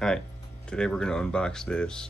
Hi, today we're going to unbox this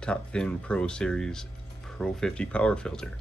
TOPFIN Pro Series PRO50 power filter.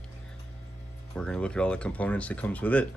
We're going to look at all the components that comes with it.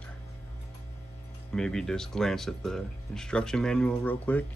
Maybe just glance at the instruction manual real quick.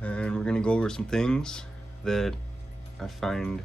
And we're going to go over some things that I find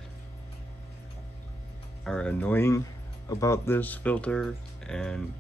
are annoying about this filter and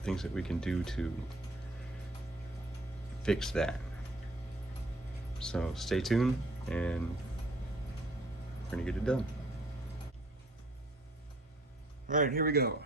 things that we can do to fix that. So stay tuned and we're gonna get it done. All right, here we go.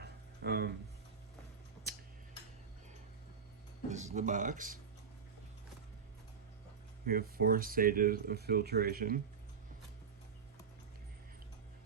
This is the box. We have 4 stages of filtration.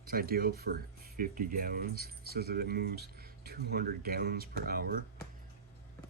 It's ideal for 50 gallons. It says that it moves 200 gallons per hour.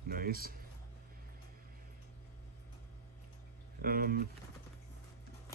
Nice.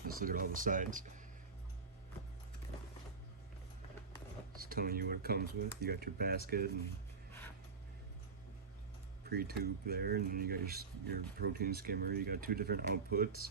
Just look at all the sides. It's telling you what it comes with. You got your basket and pre-tube there, and then you got your protein skimmer. You got 2 different outputs.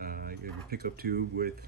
You have your pickup tube with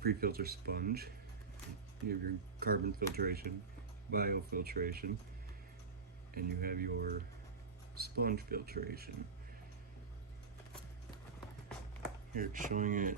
pre-filter sponge. You have your carbon filtration, biofiltration, and you have your sponge filtration. Here it's showing it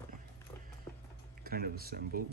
kind of assembled,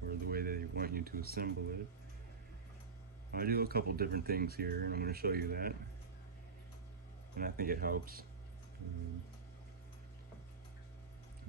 or the way they want you to assemble it. I do a couple different things here, and I'm going to show you that, and I think it helps.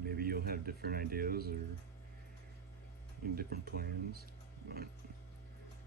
Maybe you'll have different ideas or different plans, but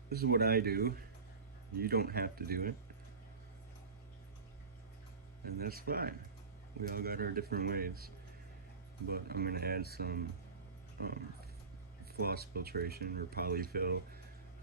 this is what I do. You don't have to do it, and that's fine. We all got our different ways, but I'm going to add some floss filtration or polyfill.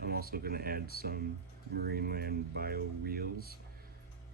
I'm also going to add some Marineland bio wheels,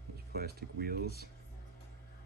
those plastic wheels.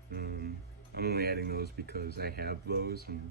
I'm only adding those because I have those and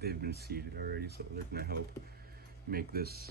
they've been seeded already, so they're going to help make this,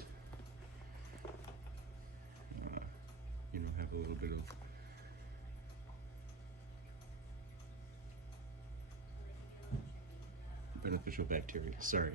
have a little bit of beneficial bacteria. Sorry,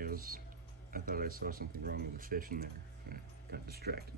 I thought I saw something wrong with the fish in there. I got distracted.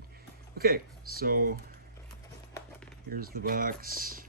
Okay, so here's the box.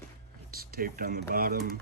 It's taped on the bottom.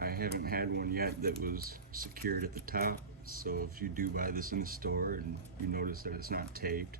I haven't had one yet that was secured at the top, so if you do buy this in the store and you notice that it's not taped,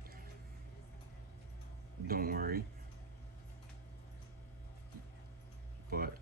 don't worry. But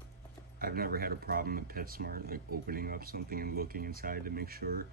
I've never had a problem at PetSmart, like opening up something and looking inside to make sure.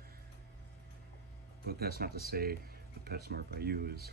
But that's not to say the PetSmart by you is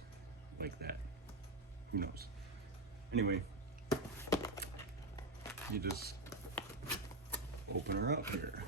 like that. Who knows? Anyway, you just open her up here.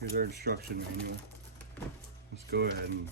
Here's our instruction manual. Let's go ahead and,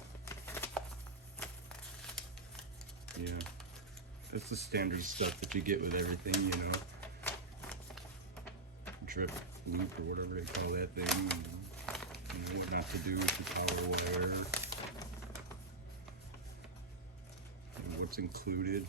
it's the standard stuff that you get with everything, drip loop or whatever they call that thing, and what not to do with the power wire, and what's included,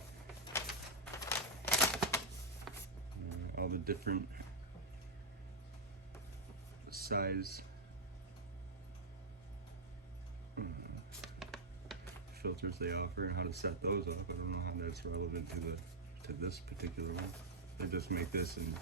all the different size filters they offer and how to set those up. I don't know how that's relevant to this particular one. They just make this in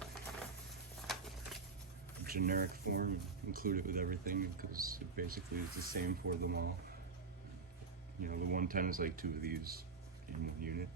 generic form and include it with everything because it basically is the same for them all. The 110 is like 2 of these in the unit.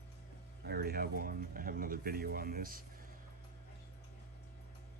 I already have one. I have another video on this.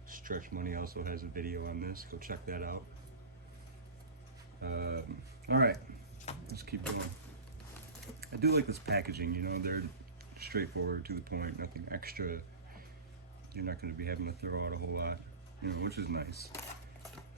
Stretch Money also has a video on this. Go check that out. Alright, let's keep going. I do like this packaging, they're straightforward, to the point, nothing extra. You're not going to be having to throw out a whole lot, which is nice.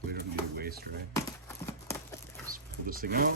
We don't need to waste, right? Let's pull this thing out.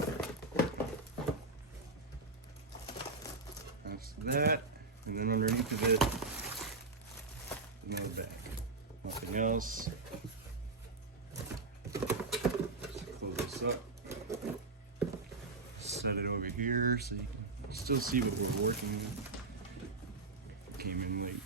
That's that. And then underneath of it, another bag. Nothing else. Let's close this up. Set it over here so you can still see what we're working with. Came in late.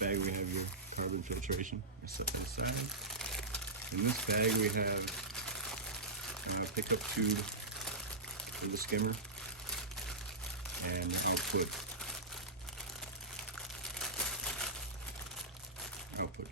bag we have your carbon filtration. I set that aside. In this bag we have a pickup tube for the skimmer and output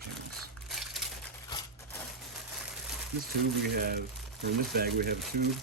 channels. This tube we have, or in this bag we have a tube,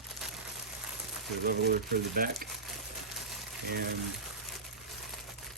the leveler for the back, and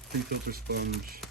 pre-filter sponge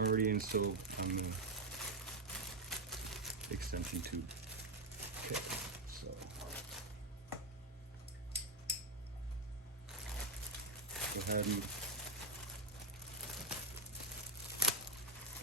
already installed on the extension tube. Okay, so go ahead and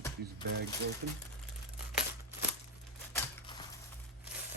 get these bags open.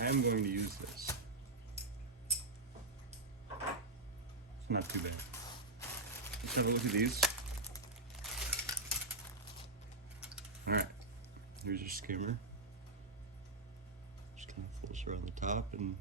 I'm going to use this. It's not too bad. Let's have a look at these. Alright, here's your skimmer. Just kind of flips around the top and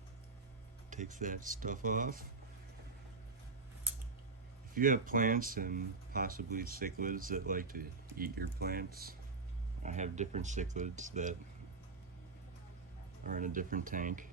takes that stuff off. If you have plants and possibly cichlids that like to eat your plants, I have different cichlids that are in a different tank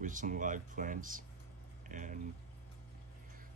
with some live plants, and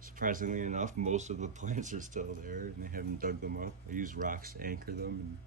surprisingly enough, most of the plants are still there and they haven't dug them up. I use rocks to anchor them, and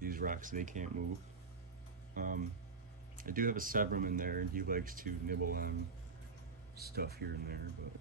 these rocks, they can't move. I do have a Sebrum in there, and he likes to nibble on stuff here and there, but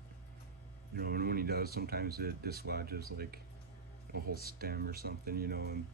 you know, when he does, sometimes it dislodges like a whole stem or something, you know, and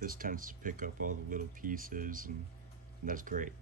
this tends to pick up all the little pieces, and that's great.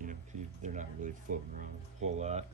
You know, they're not really floating around a whole lot.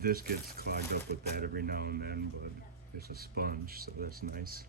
This gets clogged up with that every now and then, but it's a sponge, so that's nice.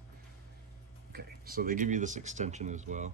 Okay, so they give you this extension as well.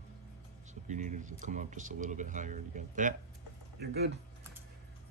So if you needed to come up just a little bit higher, you got that. You're good.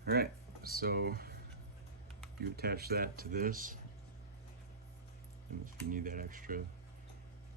All right, so you attach that to this. And if you need that extra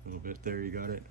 little bit there, you got it.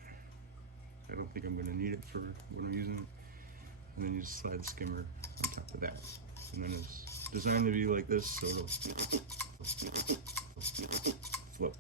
I don't think I'm going to need it for what I'm using. And then you just slide the skimmer on top of that. And then it's designed to be like this, so it'll flip.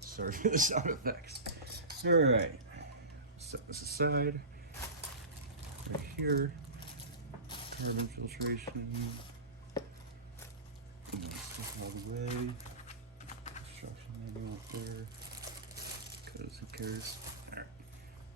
Sorry for the sound effects. Alright, set this aside. Right here, carbon filtration. Stuff all the way. Instruction manual up there. Because who cares? Alright.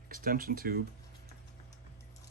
Extension tube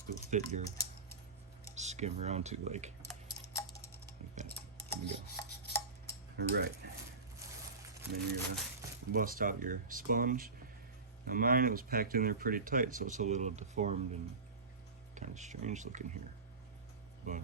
will fit your skimmer onto like that. There we go. Alright. Then you're gonna bust out your sponge. Now mine, it was packed in there pretty tight, so it's a little deformed and kind of strange looking here. But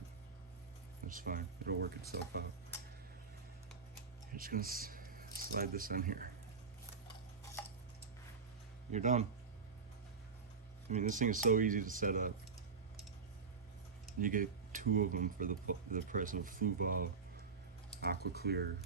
it's fine. It'll work itself out. I'm just gonna slide this on here. You're done. I mean, this thing is so easy to set up. You get 2 of them for the price of a Fluval Aqua Clear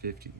50,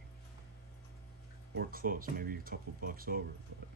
or close, maybe a couple bucks over, but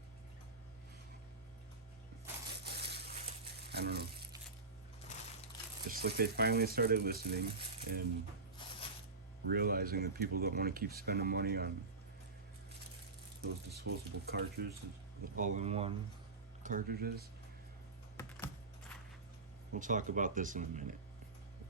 I don't know. Just like they finally started listening and realizing that people don't want to keep spending money on those disposable cartridges, all-in-one cartridges. We'll talk about this in a minute.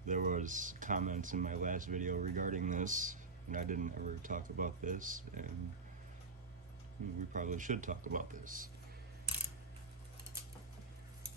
There was comments in my last video regarding this, and I didn't ever talk about this, and we probably should talk about this.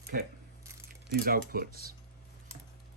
Okay, these outputs.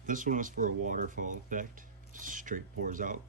This one was for a waterfall effect. Just straight pours out.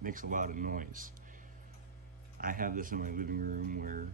Makes a lot of noise. I have this in my living room where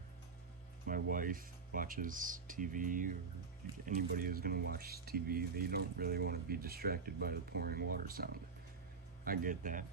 my wife watches TV, or anybody who's going to watch TV, they don't really want to be distracted by the pouring water sound. I get that.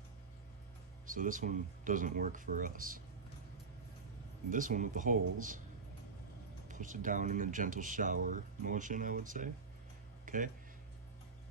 So this one doesn't work for us. And this one with the holes puts it down in a gentle shower motion, I would say. Okay?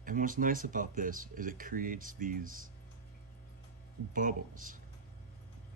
And what's nice about this is it creates these bubbles.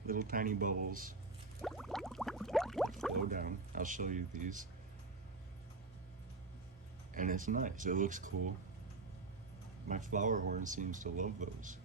Little tiny bubbles flow down. I'll show you these. And it's nice. It looks cool. My flower horn seems to love those.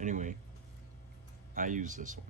Anyway, I use this one.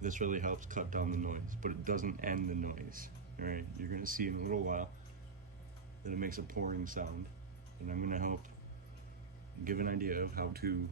This really helps cut down the noise, but it doesn't end the noise. Alright, you're going to see in a little while that it makes a pouring sound, and I'm going to help give an idea of how to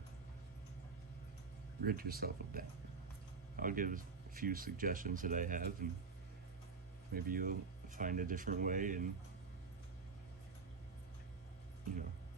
rid yourself of that. I'll give a few suggestions that I have, and maybe you'll find a different way, and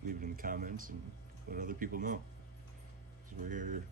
leave it in the comments and let other people know. So we're here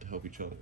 to help each other.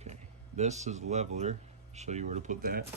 Okay, this is a leveler. Show you where to put that.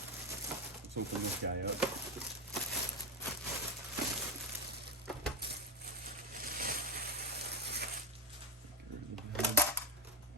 Let's open this guy up.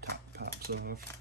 Top pops off.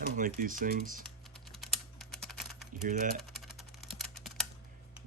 I don't like these things. You hear that?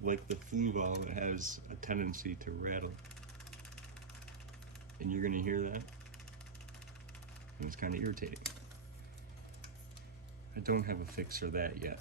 Like the flue valve, it has a tendency to rattle. And you're gonna hear that. And it's kind of irritating. I don't have a fix for that yet.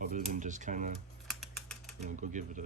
Other than just kind of, go give it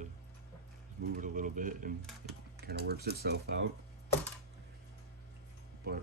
move it a little bit, and it kind of works itself out. But,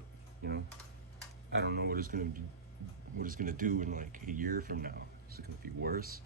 I don't know what it's gonna do in like a year from now. Is it gonna be worse?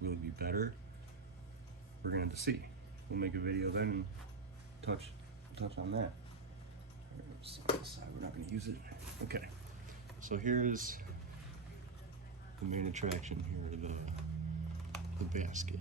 Will it be better? We're gonna have to see. We'll make a video then and touch on that. On this side, we're not gonna use it. Okay. So here is the main attraction here, the basket.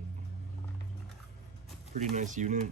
Pretty nice unit.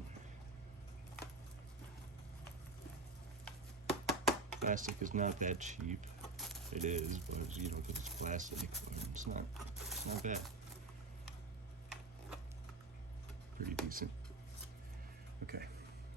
Plastic is not that cheap. It is, but because it's plastic, but it's not bad. Pretty decent. Okay,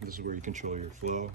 this is where you control your flow,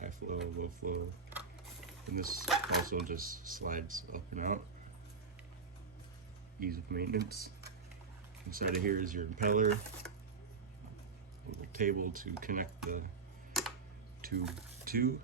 high flow, low flow, and this also just slides up and out. Ease of maintenance. Inside of here is your impeller, a little table to connect the tube to.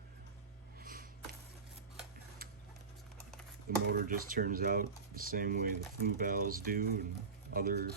The motor just turns out the same way the flue valves do, and other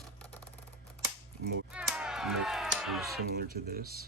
motors similar to this.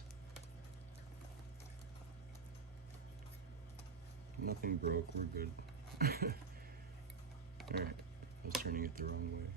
Nothing broke, we're good. Alright, I was turning it the wrong way.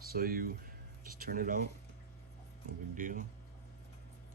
So you just turn it out, no big deal.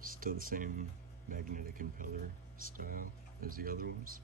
Still the same magnetic impeller style as the other ones.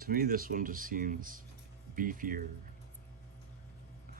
To me, this one just seems beefier,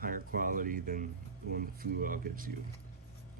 higher quality than the one that flue valve gives you.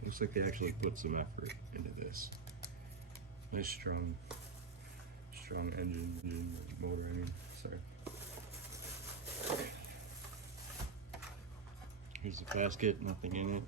Looks like they actually put some effort into this. Nice strong engine motor, sorry. Here's the basket, nothing in it.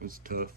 It's tough.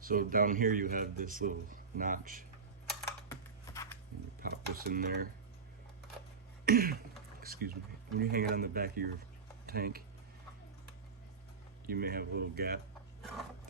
So down here you have this little notch. And you pop this in there. Excuse me. When you hang it on the back of your tank, you may have a little gap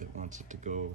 that wants it to go,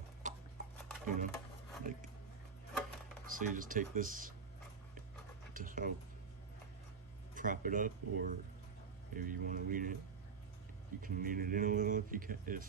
so you just take this to help prop it up, or maybe you want to lean it. You can lean it in a little if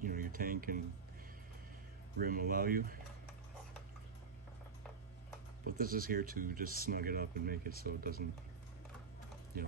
your tank and rim allow you. But this is here to just snug it up and make it so it doesn't,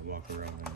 walk around.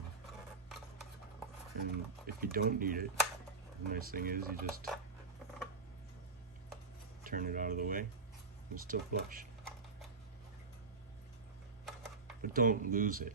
And if you don't need it, the nice thing is you just turn it out of the way. It'll still flush. But don't lose it.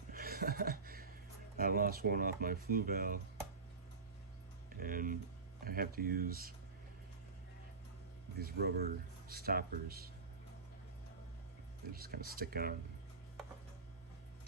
I lost one off my flue valve, and I have to use these rubber stoppers. They just kind of stick on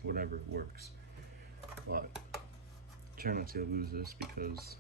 whatever works. But try not to lose this because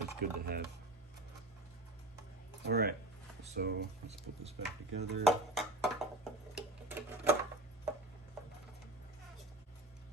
it's good to have. Alright, so let's put this back together.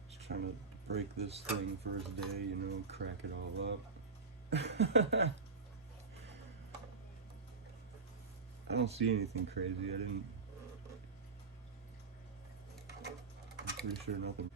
Just trying to break this thing first day, crack it all up. I don't see anything crazy. I'm pretty sure nothing.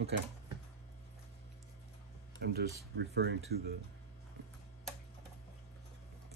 Okay. I'm just referring to the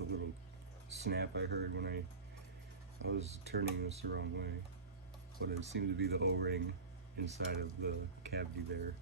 little snap I heard when I was turning this the wrong way. But it seemed to be the O-ring inside of the cavity there.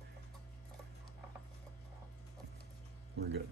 We're good.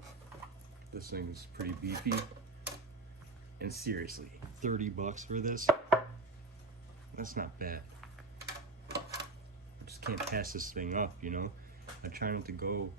This thing's pretty beefy. And seriously, 30 bucks for this? That's not bad. I just can't pass this thing up, you know? I try not to go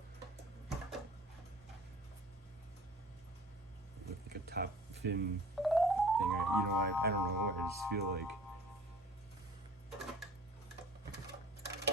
with like a TOPFIN thing. I don't know, I just feel like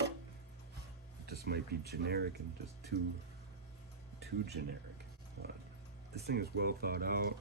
it just might be generic and just too generic. But this thing is well thought out.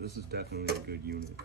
This is definitely a good unit.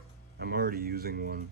I'm already using one.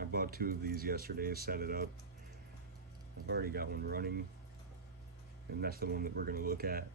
I bought 2 of these yesterday, set it up. I've already got one running, and that's the one that we're going to look at,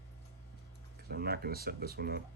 because I'm not going to set this one up.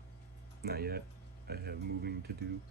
Not yet. I have moving to do.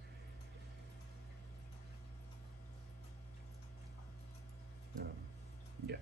Yeah,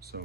so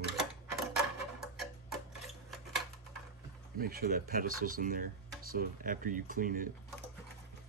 make sure that pedestal's in there, so after you clean it,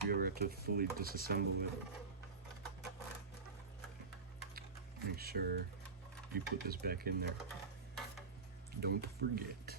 if you ever have to fully disassemble it, make sure you put this back in there. Don't forget.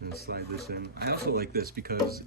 And slide this in. I also like this because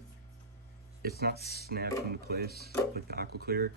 it's not snapped into place like the Aqua Clear.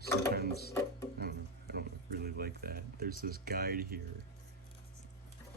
Sometimes I don't really like that. There's this guide here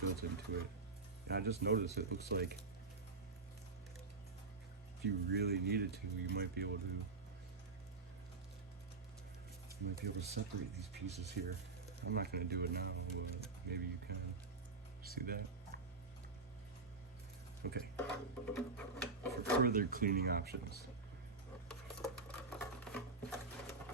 built into it. And I just noticed it looks like if you really needed to, you might be able to separate these pieces here. I'm not going to do it now, but maybe you can. See that? Okay. For further cleaning options,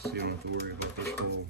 so you don't have to worry about this whole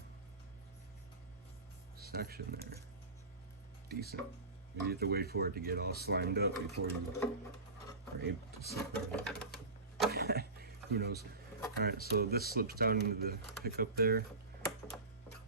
section there. Decent. Maybe you have to wait for it to get all slimed up before you are able to separate it. Who knows? Alright, so this slips down into the pickup there.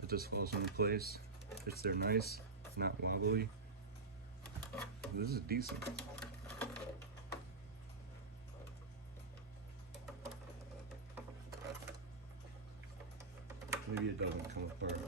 It just falls into place. It's there nice, not wobbly. This is decent. Maybe it doesn't come apart.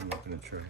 I'm not gonna try.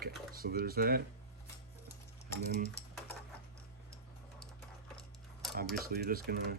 Okay, so there's that. And then obviously you're just gonna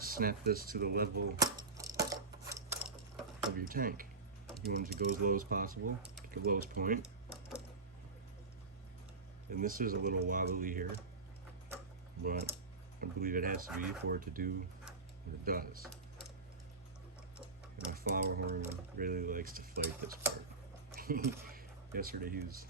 snap this to the level of your tank. You want it to go as low as possible, get the lowest point. And this is a little wobbly here, but I believe it has to be for it to do what it does. And my flower horn really likes to fight this part. Yesterday he was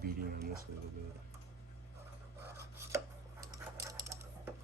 beating on this a little bit.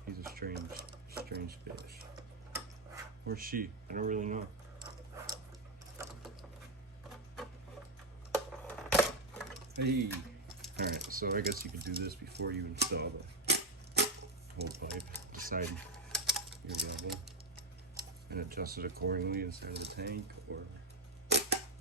He's a strange fish. Or she, I don't really know. Hey! Alright, so I guess you could do this before you install the whole pipe. Decide your level and adjust it accordingly inside of the tank, or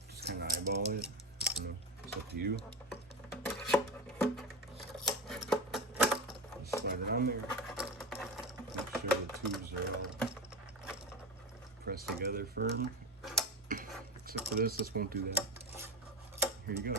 just kind of eyeball it. You know, it's up to you. Just slide it on there. Make sure the tubes are all pressed together firm. Except for this won't do that. Here you go.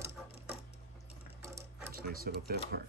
Just need to set up that part.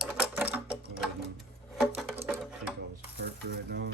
Go ahead and take all this apart for right now.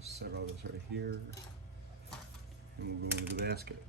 Just set all this right here. And we'll go into the basket.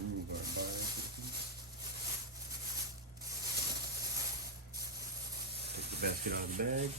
Remove our bias. Take the basket out of the bag.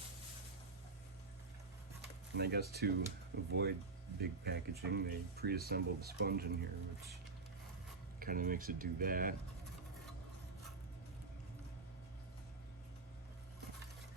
And I guess to avoid big packaging, they pre-assembled the sponge in here, which kind of makes it do that.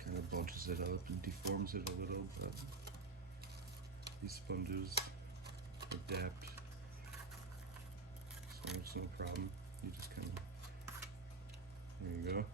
Kind of bunches it up and deforms it a little, but these sponges adapt, so it's no problem. You just kind of, there you go.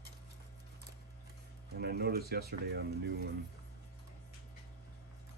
And I noticed yesterday on the new one,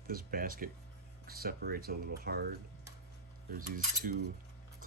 this basket separates a little hard. There's these two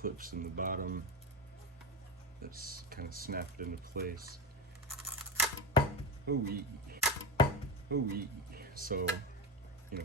clips in the bottom that's kind of snapped into place. Oh-wee. Oh-wee. So, you know,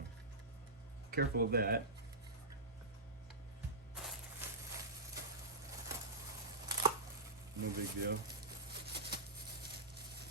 careful of that. No big deal.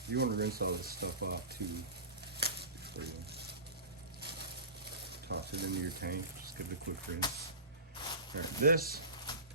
You want to rinse all this stuff off too before you toss it into your tank. Just give it a quick rinse. Alright, this,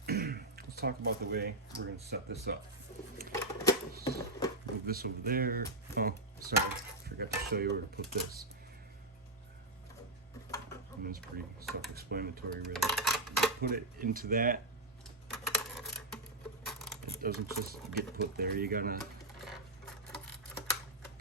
let's talk about the way we're going to set this up. Move this over there. Oh, sorry, forgot to show you where to put this. And it's pretty self-explanatory, really. You put it into that. It doesn't just get put there. You gotta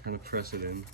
kind of press it in.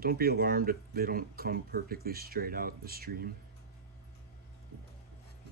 Don't be alarmed if they don't come perfectly straight out the stream.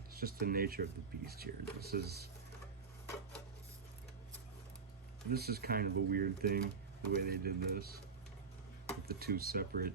It's just the nature of the beast here. This is kind of a weird thing, the way they did this, with the two separate.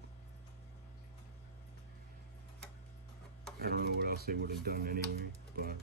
I don't know what else they would have done anyway, but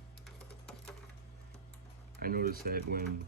I noticed that when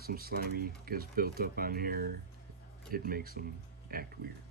some slimy gets built up on here, it makes them act weird.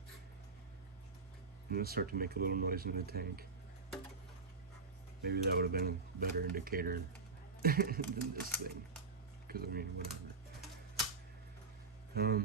And they'll start to make a little noise in the tank. Maybe that would have been a better indicator than this thing. Because I mean, whatever.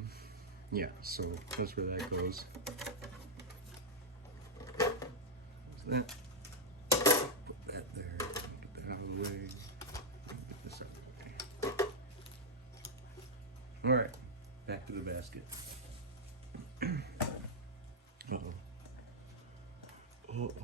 Yeah, so that's where that goes. There's that. Put that there. Get that out of the way. Get this out of the way. Alright, back to the basket. Uh-oh. Uh-oh.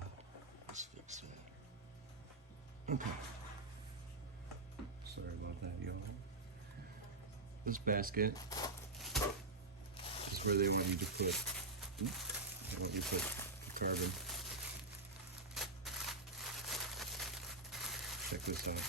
Let's fix that. Okay. Sorry about that, y'all. This basket is where they want you to put, they want you to put the carbon. Check this out.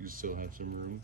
You still have some room.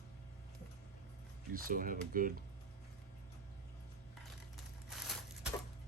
You still have a good.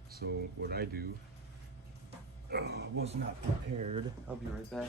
So what I do, I was not prepared. I'll be right back.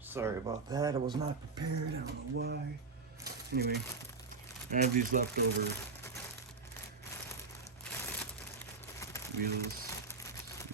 Sorry about that, I was not prepared, I don't know why. Anyway, I have these leftover wheels.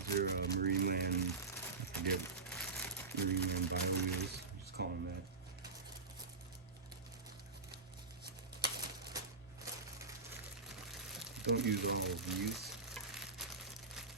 These are Marineland, I forget, Marineland bio wheels, just call them that. Don't use all of these,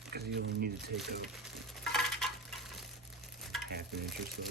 because you only need to take up half an inch or so.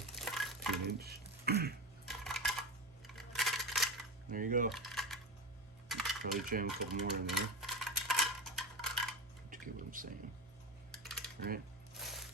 2 inch. There you go. Probably jam a couple more in there. You get what I'm saying. Alright?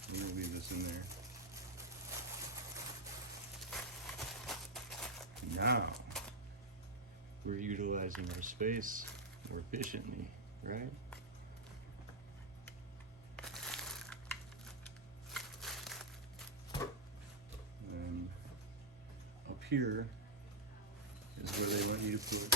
I'm gonna leave this in there. Now, we're utilizing our space more efficiently, right? Here is where they want you to put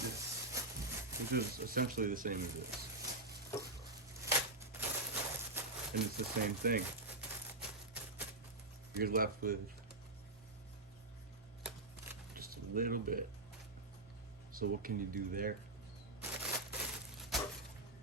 this, which is essentially the same as this. And it's the same thing. You're left with just a little bit. So what can you do there?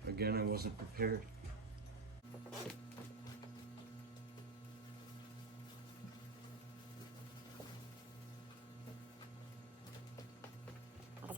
Again, I wasn't prepared.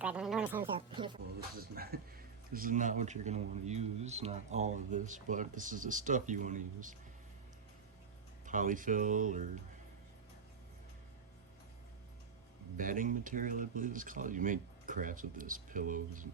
Well, this is not what you're gonna want to use. Not all of this, but this is the stuff you want to use. Polyfill or bedding material, I believe it's called. You make crafts with this, pillows.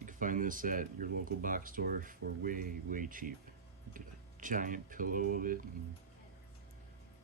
You can find this at your local box store for way, way cheap. You get a giant pillow of it, and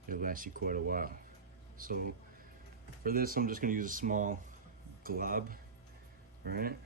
it'll last you quite a while. So for this, I'm just gonna use a small glob, right?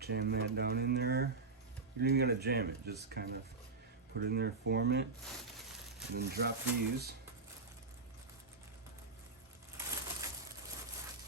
Jam that down in there. You don't even gotta jam it, just kind of put it in there, form it, and then drop these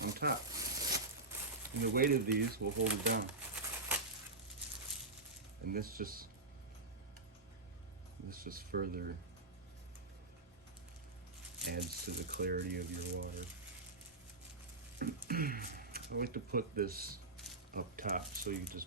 on top. And the weight of these will hold it down. And this just further adds to the clarity of your water. I like to put this up top so you just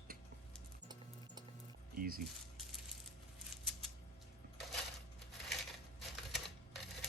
easy.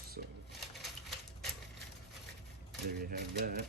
So there you have that.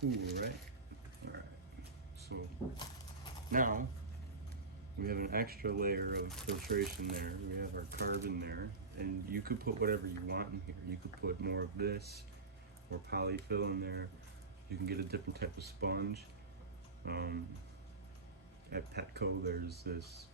Cool, right? Alright. So now we have an extra layer of filtration there. We have our carbon there, and you could put whatever you want in here. You could put more of this or polyfill in there. You can get a different type of sponge. At Petco, there's this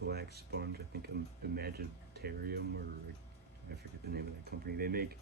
black sponge. I think Imagitarium, or I forget the name of that company. They make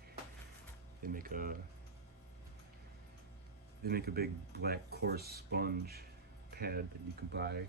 a big black coarse sponge pad that you can buy,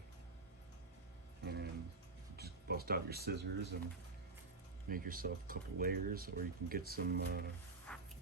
and just bust out your scissors and make yourself a couple layers, or you can get some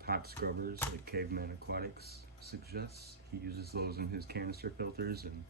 hot scrubbers like Caveman Aquatics suggests. He uses those in his canister filters, and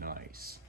nice.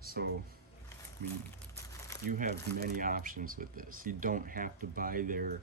So, I mean, you have many options with this. You don't have to buy their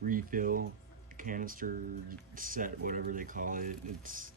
refill canister set, whatever they call it. It's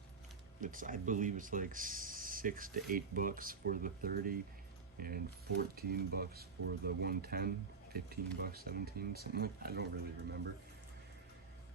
I believe it's like $6 to $8 for the 30, and $14 for the 110, $15, 17, something like that. I don't really remember.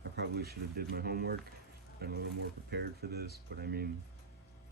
I probably should have did my homework, been a little more prepared for this, but I mean,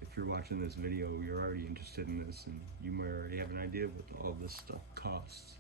if you're watching this video, you're already interested in this, and you might already have an idea of what all this stuff costs,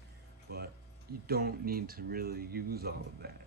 but you don't need to really use all of that.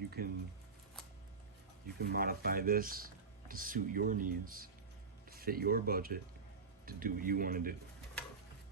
You can modify this to suit your needs, to fit your budget, to do what you want to do.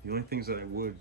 The only things that I would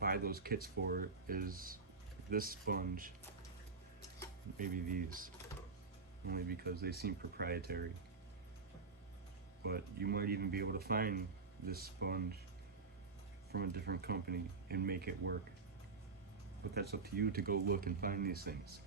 buy those kits for is this sponge, maybe these, only because they seem proprietary. But you might even be able to find this sponge from a different company and make it work. But that's up to you to go look and find these things.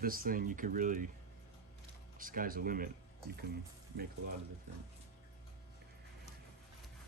This thing, you could really, sky's the limit. You can make a lot of different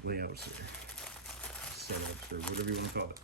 layouts or setups or whatever you want to call it.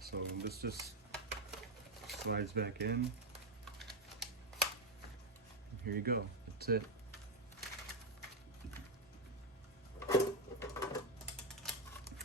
So this just slides back in. Here you go. That's it.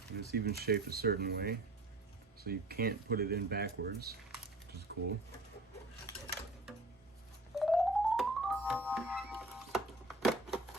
And it's even shaped a certain way, so you can't put it in backwards, which is cool.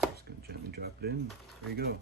Just gonna gently drop it in. There you go.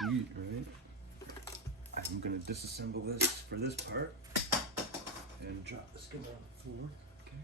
Sweet, right? I'm gonna disassemble this for this part and drop the skimmer on the floor. Okay.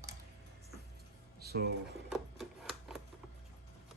So,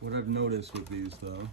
what I've noticed with these though,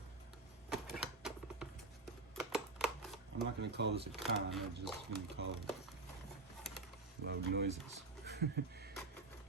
I'm not going to call this a con, I'm just going to call it loud noises.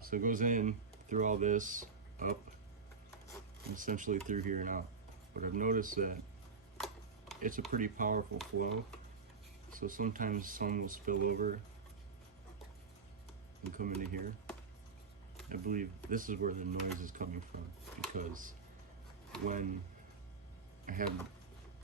So it goes in through all this, up, and essentially through here and out. But I've noticed that it's a pretty powerful flow, so sometimes some will spill over and come into here. I believe this is where the noise is coming from, because when I had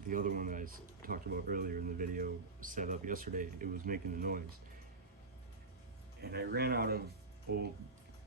the other one that I talked about earlier in the video set up yesterday, it was making the noise. And I ran out of old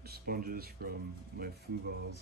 sponges from my Fugals,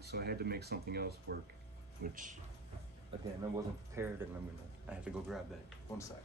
so I had to make something else work, which, again, I wasn't prepared, and I have to go grab that. One second.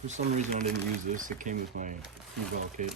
For some reason I didn't use this. It came with my Fugal kit.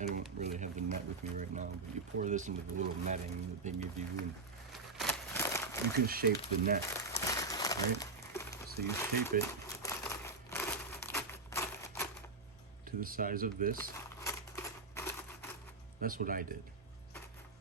I don't really have the net with me right now, but you pour this into the little netting that they give you, and you can shape the net, right? So you shape it to the size of this, That's what I did.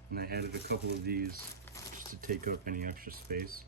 And I added a couple of these just to take up any extra space.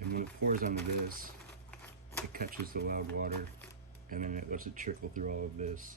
And when it pours onto this, it catches the loud water, and then it lets it trickle through all of this.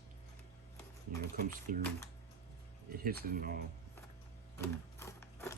You know, comes through, it hits it in all in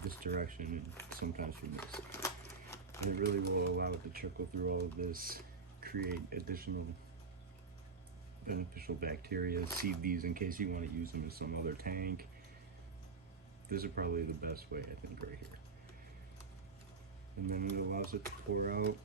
this direction and sometimes from this. And it really will allow it to trickle through all of this, create additional beneficial bacteria, seed these in case you want to use them in some other tank. This is probably the best way, I think, right here. And then it allows it to pour out.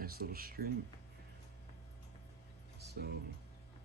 Nice little stream. So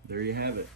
there you have it.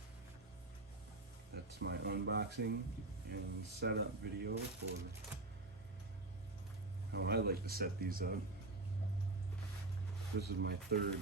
That's my unboxing and setup video for how I like to set these up. This is my third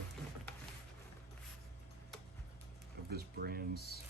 of this brand's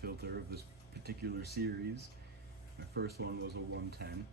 filter of this particular series. My first one was a 110.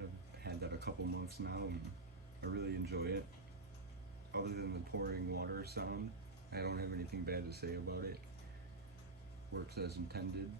I've had that a couple months now and I really enjoy it. Other than the pouring water sound, I don't have anything bad to say about it. Works as intended.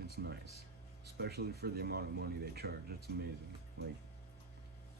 It's nice. Especially for the amount of money they charge. It's amazing. Like,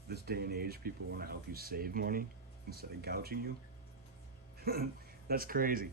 this day and age, people want to help you save money instead of gouging you. That's crazy.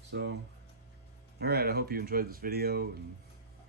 So, alright, I hope you enjoyed this video, and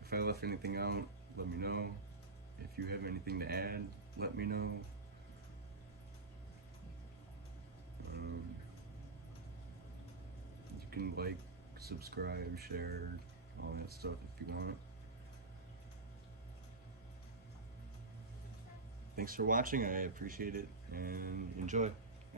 if I left anything out, let me know. If you have anything to add, let me know. You can like, subscribe, share, all that stuff if you want. Thanks for watching, I appreciate it, and enjoy.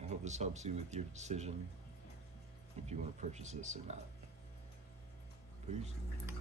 I hope this helps you with your decision if you want to purchase this or not. Peace.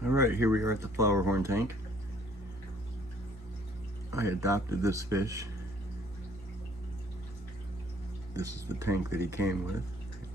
Alright, here we are at the flower horn tank. I adopted this fish. This is the tank that he came with.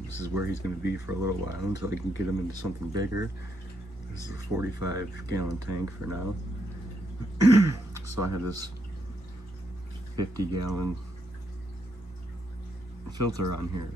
This is where he's going to be for a little while until I can get him into something bigger. This is a 45-gallon tank for now. So I have this 50-gallon filter on here.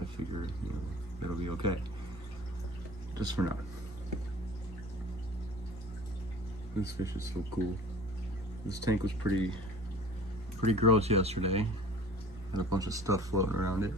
I figure, you know, it'll be okay. Just for now. This fish is so cool. This tank was pretty gross yesterday. Had a bunch of stuff floating around it.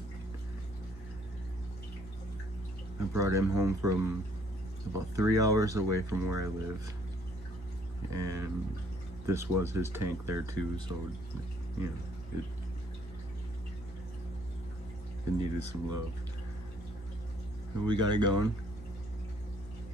I brought him home from about 3 hours away from where I live, and this was his tank there too, so you know, it needed some love. And we got it going,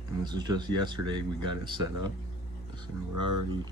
and this is just yesterday we got it set up, and we're already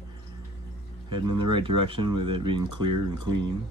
heading in the right direction with it being clear and clean.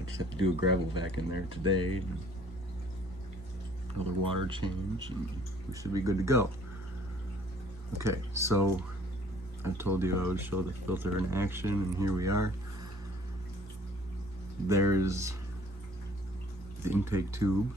I just have to do a gravel vac in there today, and another water change, and we should be good to go. Okay, so I told you I would show the filter in action, and here we are. There's the intake tube.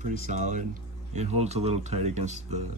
Pretty solid. It holds a little tight against the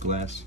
glass,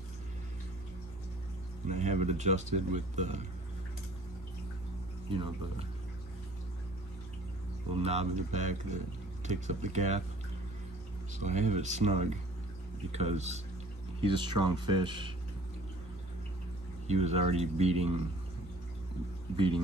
and I have it adjusted with the, you know, the little knob in the back that takes up the gap. So I have it snug because he's a strong fish. He was already beating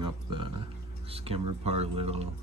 up the skimmer part a little.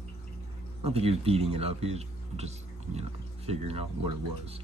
I don't think he was beating it up, he was just, you know, figuring out what it was.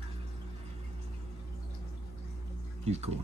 He's cool.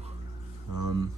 And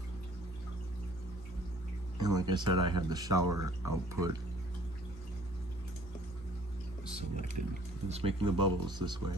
like I said, I have the shower output selected. It's making the bubbles this way.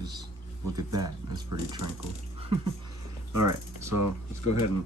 Just look at that, that's pretty tranquil. Alright, so let's go ahead and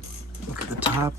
look at the top.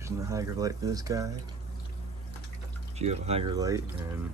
Using the higher light for this guy. If you have a higher light and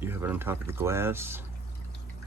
you have it on top of the glass,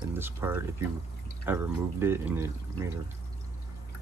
and this part, if you ever moved it and it made a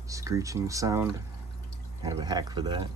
screeching sound, I have a hack for that.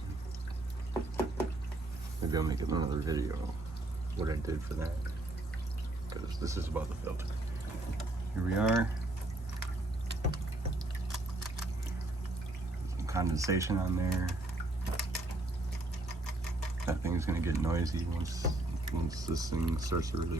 Maybe I'll make another video what I did for that, because this is about the filter. Here we are. Some condensation on there. that thing's gonna get noisy once this thing starts to really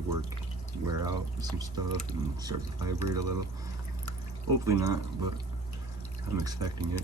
wear out with some stuff and start to vibrate a little. Hopefully not, but I'm expecting it.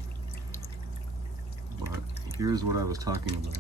But here's what I was talking about.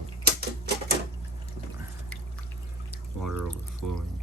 Water overflowing.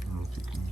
I don't know if you can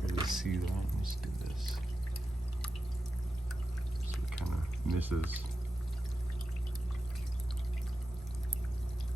barely see that. Let's do this. So it kind of misses.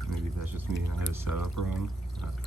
Maybe that's just me and I had it set up wrong.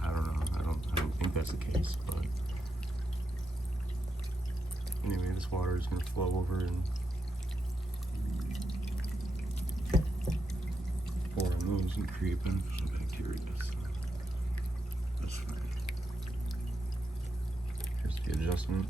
I don't know. I don't think that's the case, but anyway, this water is going to flow over and pour on those and create beneficial bacteria. So that's fine. Here's the adjustment.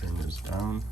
Turn this down.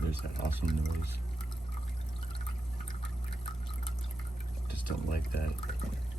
There's that awesome noise. Just don't like that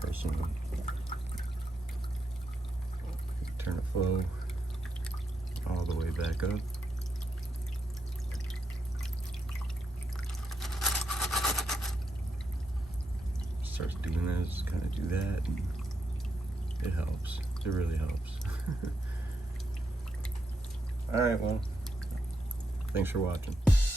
personally. Turn the flow all the way back up. Starts doing this, kind of do that, and it helps. It really helps. Alright, well, thanks for watching.